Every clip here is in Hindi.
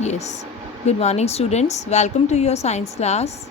Yes. Good morning, students. Welcome to your science class.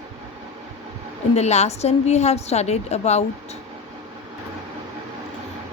In the last turn, we have studied about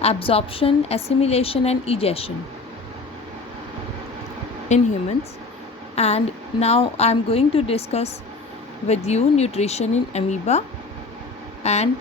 absorption, assimilation, and egestion in humans. And now I'm going to discuss with you nutrition in amoeba. And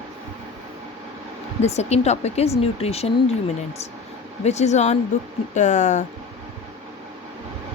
the second topic is nutrition in ruminants, which is on book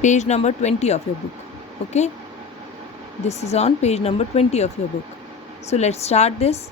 page number 20 of your book. Okay. This is on page number 20 of your book. So let's start this.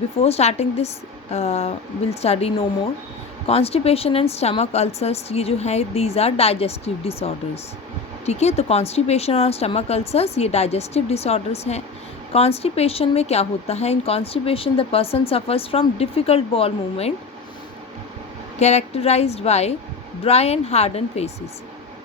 Before starting this, we'll study no more. Constipation and stomach ulcers ये जो है these are digestive disorders. ठीक है, तो कॉन्स्टिपेशन और स्टमक अल्सर्स ये डाइजेस्टिव डिसऑर्डर्स हैं. कॉन्स्टिपेशन में क्या होता है? In constipation the person suffers from difficult bowel movement characterized by dry and harden faeces.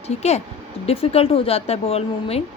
ठीक है, तो डिफ़िकल्ट हो जाता है बॉल मूवमेंट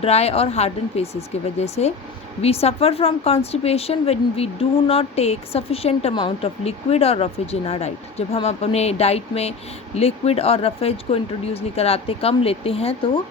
ड्राई और हार्डन फेसेस की वजह से. We suffer from constipation when we do not take sufficient amount of liquid और रफेज इन आर डाइट. जब हम अपने डाइट में लिक्विड और रफेज को इंट्रोड्यूस नहीं कराते, कम लेते हैं, तो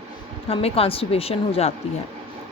हमें कॉन्स्टिपेशन हो जाती है.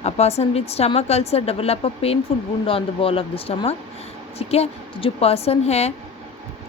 A person with stomach ulcer develop a painful wound on the wall of the stomach. ठीक है, तो जो पर्सन है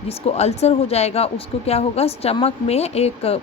जिसको अल्सर हो जाएगा उसको क्या होगा? स्टमक में एक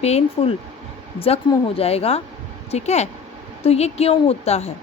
पेनफुल ज़ख्म हो जाएगा. ठीक है, तो ये क्यों होता है?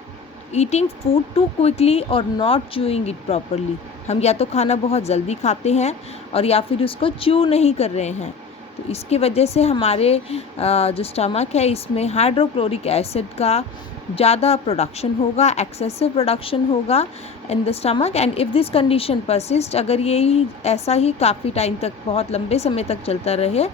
ईटिंग फूड टू क्विकली और नॉट च्यूइंग इट प्रॉपरली. हम या तो खाना बहुत जल्दी खाते हैं और या फिर उसको च्यू नहीं कर रहे हैं, तो इसकी वजह से हमारे जो स्टमक है इसमें हाइड्रोक्लोरिक एसिड का ज़्यादा प्रोडक्शन होगा, एक्सेसिव प्रोडक्शन होगा in the stomach. And if this condition persist, अगर यही ऐसा ही काफ़ी टाइम तक, बहुत लंबे समय तक चलता रहे,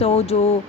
तो जो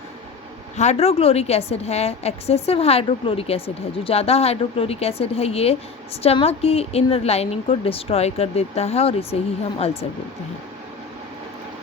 हाइड्रोक्लोरिक एसिड है, एक्सेसिव हाइड्रोक्लोरिक एसिड है, जो ज़्यादा हाइड्रोक्लोरिक एसिड है, ये स्टमक की इनर लाइनिंग को डिस्ट्रॉय कर देता है और इसे ही हम अल्सर बोलते हैं.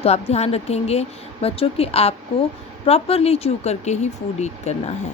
तो आप ध्यान रखेंगे बच्चों कि आपको प्रॉपरली च्यू करके ही फूड ईट करना है.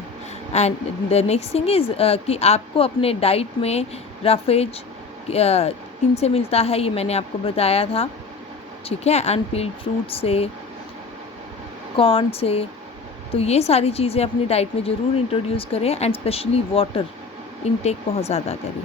And the next thing is कि आपको अपने डाइट में रफेज किन से मिलता है, ये मैंने आपको बताया था. ठीक है, अनपील्ड फ्रूट से, कॉर्न से, तो ये सारी चीज़ें अपनी डाइट में ज़रूर इंट्रोड्यूस करें. एंड स्पेशली वाटर इनटेक बहुत ज़्यादा करें.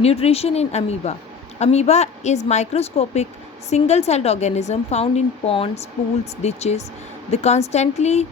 Nutrition in amoeba. Amoeba is microscopic single celled organism found in ponds, pools, ditches. It constantly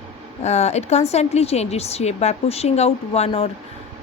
changes shape by pushing out one or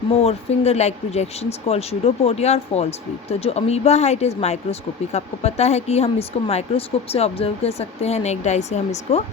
more finger-like projections called pseudopodia or false feet. तो जो अमीबा है इट इज़ माइक्रोस्कोपिक. आपको पता है कि हम इसको माइक्रोस्कोप से ऑब्जर्व कर सकते हैं, नेक्ड आई से हम इसको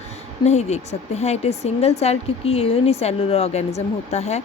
नहीं देख सकते हैं. इट इज़ सिंगल सेल्ड क्योंकि ये यूनिसेलुलर ऑर्गेनिज्म होता है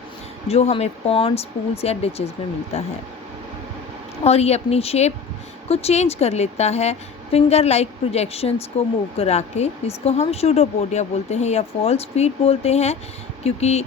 जो हमें पॉन्ड्स, पूल्स या डिचेस में मिलता है. और ये अपनी शेप को चेंज कर लेता है फिंगर लाइक प्रोजेक्शंस को मूव करा के. इसको हम शूडोपोडिया बोलते हैं या फॉल्स फीट बोलते हैं, क्योंकि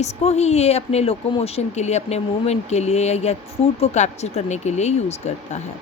इसको ही ये अपने लोकोमोशन के लिए, अपने मूवमेंट के लिए या फूड को कैप्चर करने के लिए यूज़ करता है.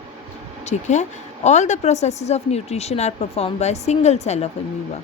ठीक है, all the processes of nutrition are perform by single cell of amoeba.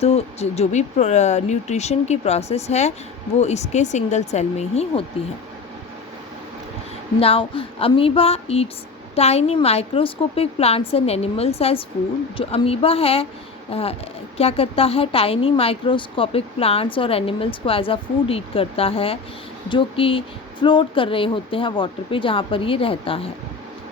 तो जो भी न्यूट्रिशन की प्रोसेस है वो इसके सिंगल सेल में ही होती है. Now amoeba eats tiny microscopic plants and animals as food. जो अमीबा है क्या करता है? टाइनी माइक्रोस्कोपिक प्लांट्स और एनिमल्स को एज अ फूड ईट करता है, जो कि फ्लोट कर रहे होते हैं वाटर पे जहाँ पर ये रहता है.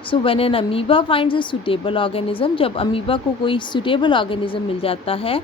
So when an amoeba finds a suitable organism, जब अमीबा को कोई सुटेबल ऑर्गेनिज्म मिल जाता है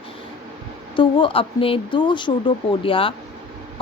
तो वो अपने 2 शूडोपोडिया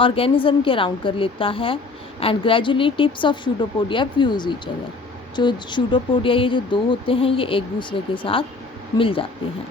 ऑर्गेनिज्म के अराउंड कर लेता है. And gradually tips of pseudopodia fuse each other. जो शूडोपोडिया ये जो 2 होते हैं ये एक दूसरे के साथ मिल जाते हैं.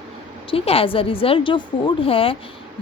ठीक है, एज अ रिज़ल्ट जो फूड है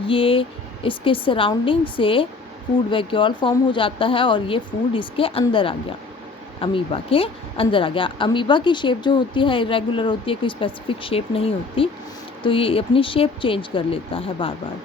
ये इसके सराउंडिंग से फूड वैक्यूल फॉर्म हो जाता है और ये फूड इसके अंदर आ गया, अमीबा के अंदर आ गया. अमीबा की शेप जो होती है इरेगुलर होती है, कोई स्पेसिफिक शेप नहीं होती, तो ये अपनी शेप चेंज कर लेता है बार बार.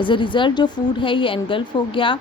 एज अ रिज़ल्ट जो फूड है ये एनगल्फ हो गया.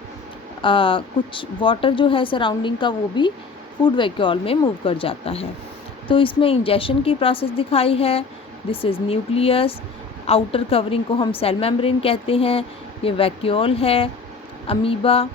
कुछ वाटर जो है सराउंडिंग का वो भी फूड वैक्यूल में मूव कर जाता है. तो इसमें इंजेक्शन की प्रोसेस दिखाई है. This is nucleus. Outer covering को हम सेल मेम्ब्रेन कहते हैं. ये वैक्यूल है अमीबा,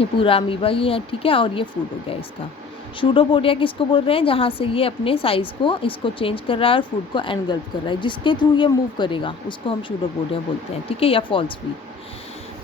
ये पूरा अमीबा ही है. ठीक है, और ये फूड हो गया इसका. शूडोपोडिया किसको बोल रहे हैं? जहाँ से ये अपने साइज़ को इसको चेंज कर रहा है और फूड को एनगल्फ कर रहा है, जिसके थ्रू ये मूव करेगा उसको हम शूडोपोडिया बोलते हैं. ठीक है, या फॉल्स फीट.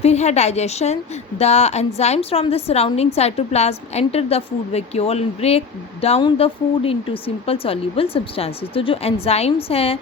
फिर है digestion, the enzymes from the surrounding cytoplasm enter the food vacuole and break down the food into simple soluble substances. तो जो एंजाइम्स हैं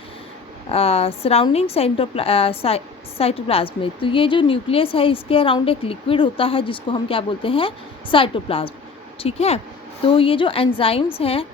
सराउंडिंग साइटोप्लाज्म में, तो ये जो न्यूक्लियस है इसके अराउंड एक लिक्विड होता है जिसको हम क्या बोलते हैं, साइटोप्लाज्म, ठीक है। तो ये जो एंजाइम्स हैं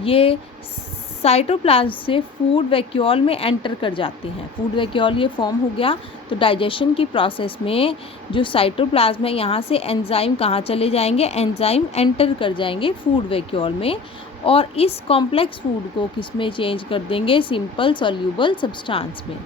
ये साइटोप्लाज्म से फूड वैक्यूल में एंटर कर जाते हैं। फूड वैक्यूल ये फॉर्म हो गया, तो डाइजेशन की प्रोसेस में जो साइटोप्लाज्म है यहाँ से एंजाइम कहाँ चले जाएंगे, एंजाइम एंटर कर जाएंगे फूड वैक्यूल में और इस कॉम्प्लेक्स फूड को किस में चेंज कर देंगे, सिंपल सॉल्यूबल सब्सटेंस में।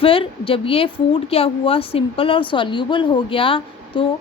फिर जब ये फूड क्या हुआ, सिंपल और सॉल्यूबल हो गया, तो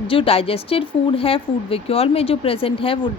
जो डाइजेस्टेड फूड है फूड वैक्यूल में जो प्रेजेंट है वो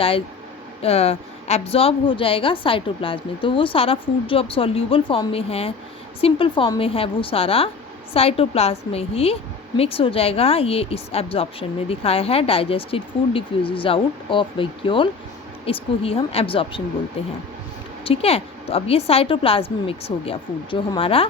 एब्जॉर्ब हो जाएगा साइटोप्लाज्म में। तो वो सारा फूड जो अब सॉल्यूबल फॉर्म में है, सिंपल फॉर्म में है, वो सारा साइटोप्लाज्म में ही मिक्स हो जाएगा। ये इस एब्जॉर्प्शन में दिखाया है, digested food diffuses out of vacuole, इसको ही हम एब्जॉर्प्शन बोलते हैं, ठीक है। तो अब ये साइटोप्लाज्म में मिक्स हो गया फूड, जो हमारा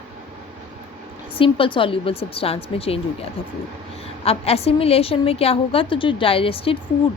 सिंपल सॉल्यूबल सब्सटेंस में चेंज हो गया था फूड। अब एसिमिलेशन में क्या होगा, तो जो डाइजेस्टेड फूड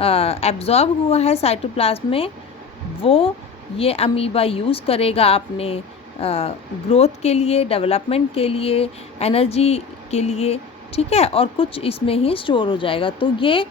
एब्जॉर्ब हुआ है साइटोप्लाज्म में, वो ये अमीबा यूज़ करेगा अपने ग्रोथ के लिए, डेवलपमेंट के लिए, एनर्जी के लिए, ठीक है, और कुछ इसमें ही स्टोर हो जाएगा। तो ये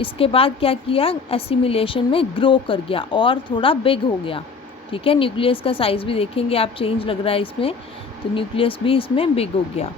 इसके बाद क्या किया, एसिमिलेशन में ग्रो कर गया और थोड़ा बिग हो गया, ठीक है। न्यूक्लियस का साइज़ भी देखेंगे आप, चेंज लग रहा है इसमें, तो न्यूक्लियस भी इसमें बिग हो गया।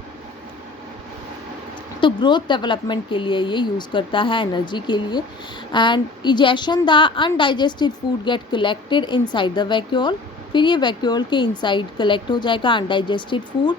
तो ग्रोथ डेवलपमेंट के लिए ये यूज़ करता है, एनर्जी के लिए। And egestion, the undigested food gate collected inside the vacuole, फिर ये वैक्यूल के इनसाइड कलेक्ट हो जाएगा अनडाइजेस्टेड फूड।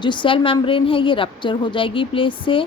जो सेल मेम्ब्रेन है ये रप्चर हो जाएगी प्लेस से,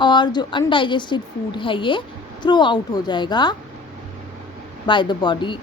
और जो अनडाइजेस्टेड फूड है ये थ्रो आउट हो जाएगा by the body,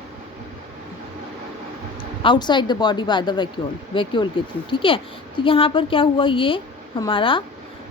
outside the body by the vacuole के थ्रू, ठीक है। तो यहाँ पर क्या हुआ, ये हमारा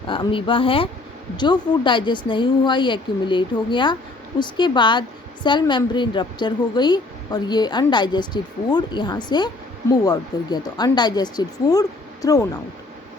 अमीबा है, जो फूड डाइजेस्ट नहीं हुआ ये एक्यूमुलेट हो गया, उसके बाद सेल मेम्ब्रेन रप्चर हो गई और ये अनडाइजेस्टेड फूड यहाँ से मूव आउट कर गया। तो undigested food thrown out.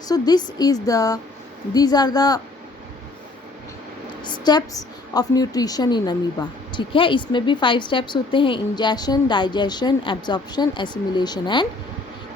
So these are the steps of nutrition in amoeba, ठीक है। इसमें भी 5 स्टेप्स होते हैं, ingestion, digestion, absorption, assimilation and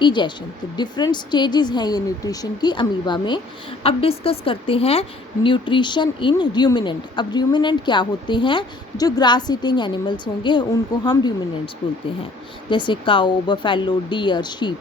egestion. तो डिफरेंट स्टेजेस हैं ये न्यूट्रिशन की अमीबा में। अब डिस्कस करते हैं न्यूट्रिशन इन र्यूमिनेंट। अब र्यूमिनेंट क्या होते हैं, जो ग्रास ईटिंग एनिमल्स होंगे उनको हम र्यूमिनेंट्स बोलते हैं, जैसे काऊ, बफेलो, डियर, शीप।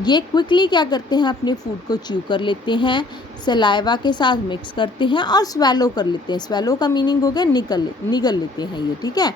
ये क्विकली क्या करते हैं, अपने फूड को च्यू कर लेते हैं, सलाइवा के साथ मिक्स करते हैं और स्वेलो कर लेते हैं। स्वेलो का मीनिंग हो गया निगल लेते हैं ये, ठीक है।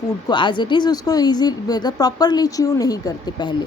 फूड को एज इट इज़ उसको ईजी मतलब प्रॉपरली च्यू नहीं करते पहले।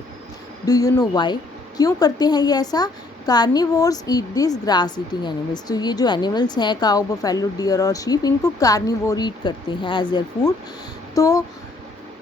डू यू नो वाई, क्यों करते हैं ये ऐसा? Carnivores eat this grass eating animals. तो ये जो एनिमल्स हैं काऊ, बफेलो, डियर और शीप, इनको कार्निवोर ईट करते हैं एज देयर फूड। तो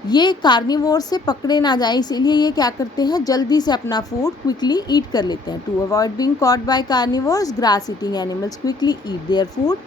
ये कार्निवोर से पकड़े ना जाए इसीलिए ये क्या करते हैं, जल्दी से अपना फूड क्विकली ईट कर लेते हैं। To avoid being caught by carnivores, grass eating animals quickly eat their food.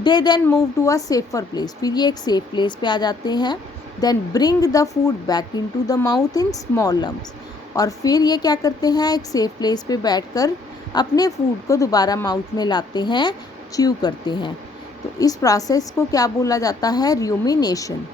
They then move to a safer place, फिर ये एक सेफ प्लेस पे आ जाते हैं। Then bring the food back into the mouth in small lumps, और फिर ये क्या करते हैं, एक सेफ प्लेस पे बैठकर अपने फूड को दोबारा माउथ में लाते हैं, च्यू करते हैं। तो इस प्रोसेस को क्या बोला जाता है, र्यूमिनेशन,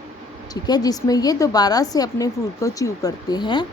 ठीक है, जिसमें ये दोबारा से अपने फूड को च्यू करते हैं।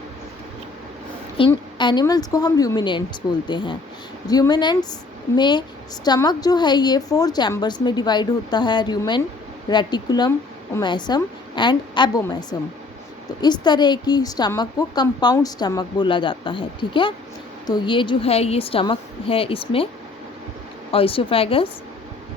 इन एनिमल्स को हम र्यूमिनेंट्स बोलते हैं। र्यूमिनेंट्स में स्टमक जो है ये 4 चैम्बर्स में डिवाइड होता है, rumen, reticulum, omasum and abomasum. तो इस तरह की स्टमक को कंपाउंड स्टमक बोला जाता है, ठीक है। तो ये जो है ये स्टमक है, इसमें ऑइसोफेगस,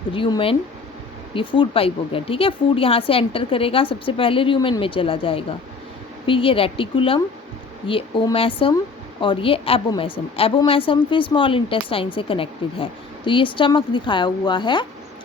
र्यूमेन, ये फूड पाइप हो गया, ठीक है। फूड यहाँ से एंटर करेगा, सबसे पहले र्यूमेन में चला जाएगा, फिर ये रेटिकुलम, ये ओमेसम और ये एबोमेसम। एबोमेसम फिर स्मॉल इंटेस्टाइन से कनेक्टेड है। तो ये स्टमक दिखाया हुआ है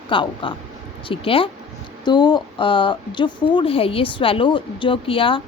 काऊ का, ठीक है। तो जो फूड है ये स्वेलो जो किया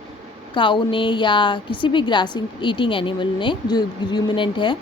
काऊ ने या किसी भी ग्रास ईटिंग एनिमल ने, जो र्यूमिनेंट है,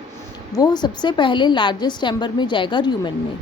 वो सबसे पहले लार्जेस्ट चैम्बर में जाएगा र्यूमेन में,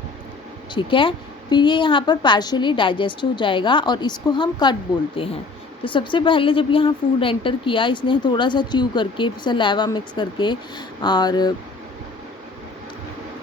ठीक है। फिर ये यहाँ पर पार्शियली डाइजेस्ट हो जाएगा और इसको हम कट बोलते हैं। तो सबसे पहले जब यहाँ फूड एंटर किया, इसने थोड़ा सा च्यू करके, सलाइवा मिक्स करके और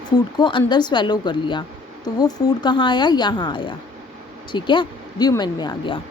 फूड को अंदर स्वेलो कर लिया, तो वो फूड कहाँ आया, यहाँ आया, ठीक है, ल्यूमेन में आ गया।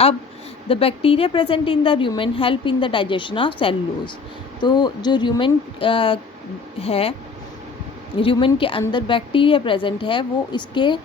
अब the bacteria present in the lumen help in the digestion of cellulose. तो जो ल्यूमेन है, ल्यूमेन के अंदर बैक्टीरिया प्रेजेंट है, वो इसके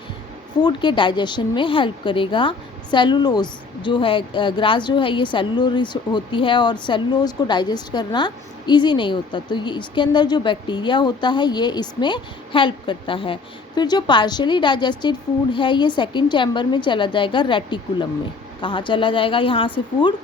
फूड के डाइजेशन में हेल्प करेगा। सेलुलोज जो है, ग्रास जो है, ये सेलुलोज होती है और सेलुलोज को डाइजेस्ट करना इजी नहीं होता, तो ये इसके अंदर जो बैक्टीरिया होता है ये इसमें हेल्प करता है। फिर जो पार्शियली डाइजेस्टेड फूड है ये सेकंड चैम्बर में चला जाएगा, रेटिकुलम में। कहाँ चला जाएगा यहाँ से फूड,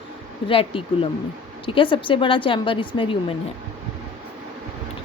रेटिकुलम में, ठीक है, सबसे बड़ा चैम्बर इसमें ल्यूमेन है।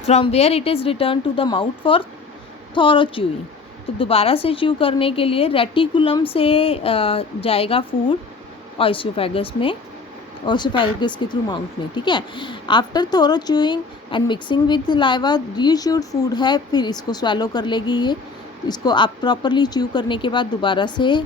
From where it is return to the mouth for thorough chewing. तो दोबारा से च्यू करने के लिए रेटिकुलम से जाएगा फूड ऑइसोफेगस में, ऑइसोफेगस के थ्रू माउथ में, ठीक है। After thorough chewing and mixing with saliva, rechewed food है, फिर इसको स्वेलो कर लेगी ये। इसको आप प्रॉपरली च्यू करने के बाद दोबारा से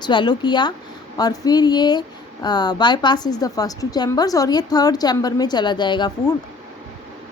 स्वेलो किया और फिर ये बाईपासिस द फर्स्ट टू चैम्बर्स और ये थर्ड चैम्बर में चला जाएगा फूड,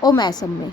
ओमैसम में,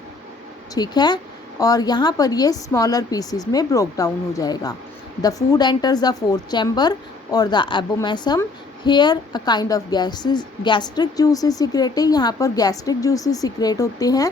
ठीक है। और यहाँ पर ये स्मॉलर पीसेस में ब्रोक डाउन हो जाएगा। The food enters the fourth chamber और the abomasum. Here a kind of gastric juices secreting, यहाँ पर गैस्ट्रिक जूसेस सिक्रेट होते हैं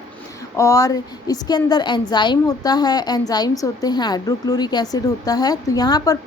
और इसके अंदर एंजाइम होता है, एंजाइम्स होते हैं, हाइड्रोक्लोरिक एसिड होता है। तो यहाँ पर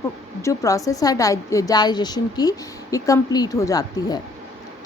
जो प्रोसेस है डाइजेशन की ये कंप्लीट हो जाती है,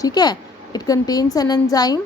ठीक है। It contains an enzyme,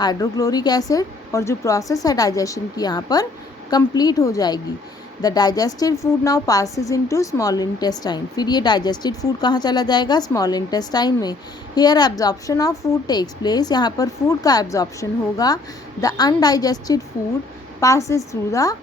hydrochloric acid, और जो प्रोसेस है डाइजेशन की यहाँ पर कंप्लीट हो जाएगी। The digested food now passes into small intestine. फिर ये डाइजेस्टेड फूड कहाँ चला जाएगा, स्मॉल इंटेस्टाइन में। Here absorption of food takes place, यहाँ पर फूड का एब्जॉर्प्शन होगा। The undigested food passes through the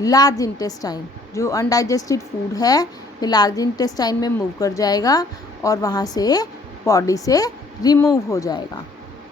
large intestine. जो अनडाइजेस्टेड फूड है ये लार्ज इंटेस्टाइन में मूव कर जाएगा और वहाँ से बॉडी से रिमूव हो जाएगा,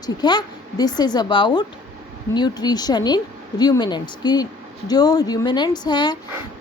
ठीक है। This is about nutrition in ruminants, कि जो रूमिनेंट्स हैं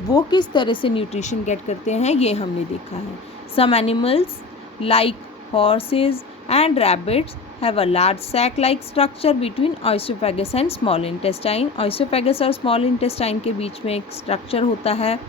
वो किस तरह से न्यूट्रिशन गेट करते हैं ये हमने देखा है। Some animals like horses and rabbits have a large sac like structure between oesophagus and small intestine. Oesophagus और स्मॉल इंटेस्टाइन के बीच में एक स्ट्रक्चर होता है,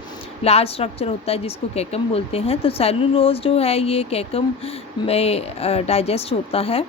लार्ज स्ट्रक्चर होता है जिसको कैकम बोलते हैं। तो सेलुलोज जो है ये कैकम में डाइजेस्ट होता है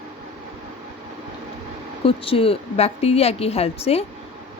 कुछ बैक्टीरिया की हेल्प से,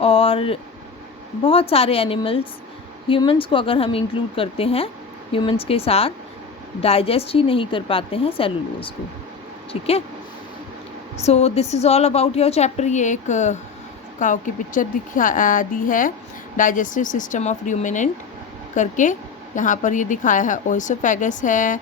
और बहुत सारे एनिमल्स, ह्यूमंस को अगर हम इंक्लूड करते हैं, ह्यूमंस के साथ डाइजेस्ट ही नहीं कर पाते हैं सेलुलोज को, ठीक है। So this is all about your chapter. ये एक काऊ की पिक्चर दी है डाइजेस्टिव सिस्टम ऑफ रूमिनेंट करके। यहाँ पर ये दिखाया है ओइसोफेगस है,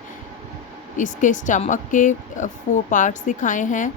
इसके स्टमक के 4 पार्ट्स दिखाए हैं,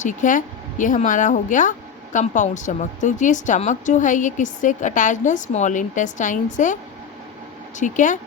ठीक है। ये हमारा हो गया कंपाउंड स्टमक। तो ये स्टमक जो है ये किससे अटैच्ड है, स्मॉल इंटेस्टाइन से, ठीक है।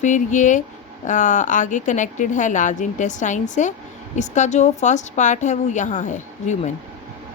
फिर ये आगे कनेक्टेड है लार्ज इंटेस्टाइन से। इसका जो फर्स्ट पार्ट है वो यहाँ है रूमेन,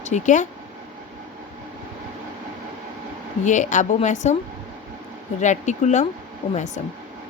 ठीक है। ये एबोमैसम, रेटिकुलम, ओमैसम,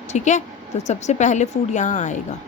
ठीक है। तो सबसे पहले फूड यहाँ आएगा।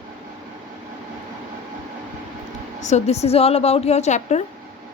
So this is all about your chapter.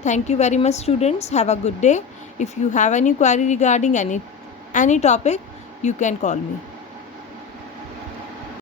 Thank you very much students. Have a good day. If you have any query regarding any topic, you can call me.